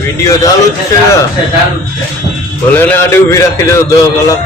Video ચાલુ જ છે ચાલુ જ છે. ભલે ને આડી ઉભી રાખી દે 10 કલાક.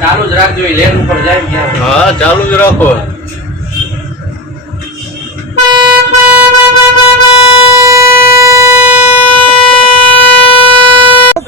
ચાલુ જ રાખજો એ લેન ઉપર જાય ક્યાં. હા ચાલુ જ રાખો.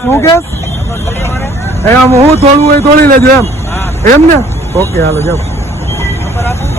શું કે આમ હું તોડવું હોય તોડી લેજો એમ ને. ઓકે હાલો જાઓ.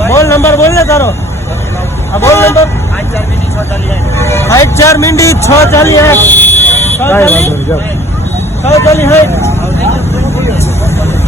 બોલ નંબર બોલ ને તારો. હા બોલ નંબર 8 મિનિટ 6:48.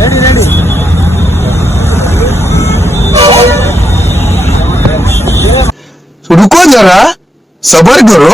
રેડી रुको जरा सबर करो।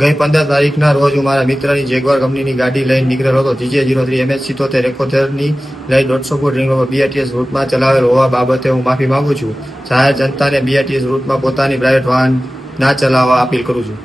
ગઈ 15 તારીખના રોજ હું મારા મિત્રની જેગવાર કંપનીની ગાડી લઈને નીકળેલો હતો. GJ03 MH77 ની લઈ 150 ફૂટ રિંગ રોડ BRTS રૂટમાં ચલાવેલ હોવા બાબતે હું માફી માંગુ છું. જાહેર જનતાને BRTS રૂટમાં પોતાની પ્રાઇવેટ વાહન ના ચલાવવા અપીલ કરું છું.